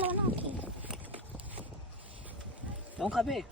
वाला बना ओके तो खाबे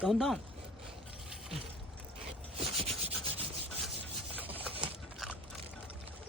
तो दाओ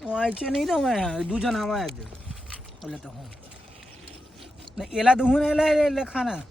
ओ आइचे नहीं तो मैं दूजन हवा है बोले तो हूं नहीं एला दूं ने ले खाना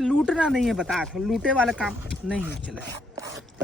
लूटना नहीं है बता तो लूटे वाला काम नहीं है चले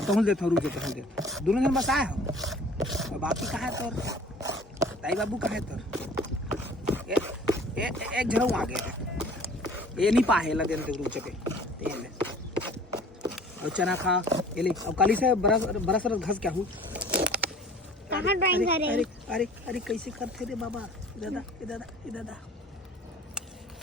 तो दे रुक दे दोनों जन बस आए हो और बाकी कहाँ है तोर ताई बाबू कहाँ है तोर एक झरो आ गया ये नहीं पाहे ला देन ते रुचे पे ये ले और चना खा ये ले अब काली से बरस घस क्या हूँ कहाँ ड्राइंग करे अरे अरे अरे कैसे करते रे बाबा दादा दादा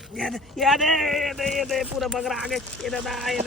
ये दे पूरा बगरा आ गए ये दादा ये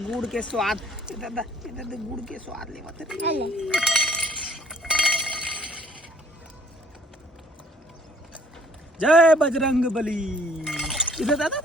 गुड़ के स्वाद ये दादा गुड़ के स्वाद ले मत जय बजरंग बली इधर दादा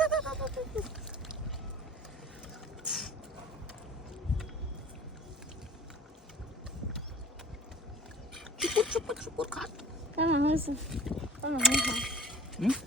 चुप खा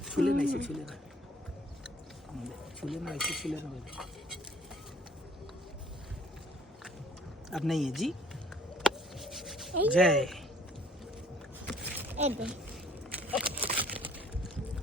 छुले नहीं अब नहीं है जी जय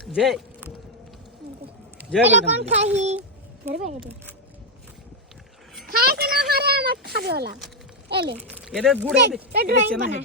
जय जय कौन खाही घर पे खाए के ना हारे मत खाबे वाला एले ये गुड़ है ये चना है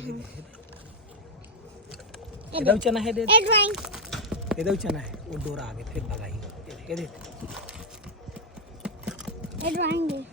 ये चना है दे ए ड्राइंग ये चना है वो डोरा आगे फिर भगाई ये दे ए ड्राइंग दे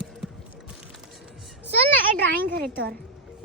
सुन ना ए ड्राइंग करे तोर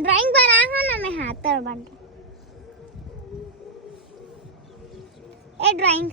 ड्राइंग बना हो ना मैं हाथ तर बन ए ड्राइंग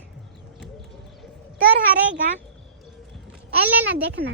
तोर हरेगा ए लेना देखना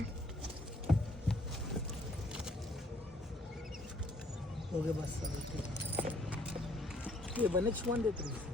हो गया बस ये बने छुआन देते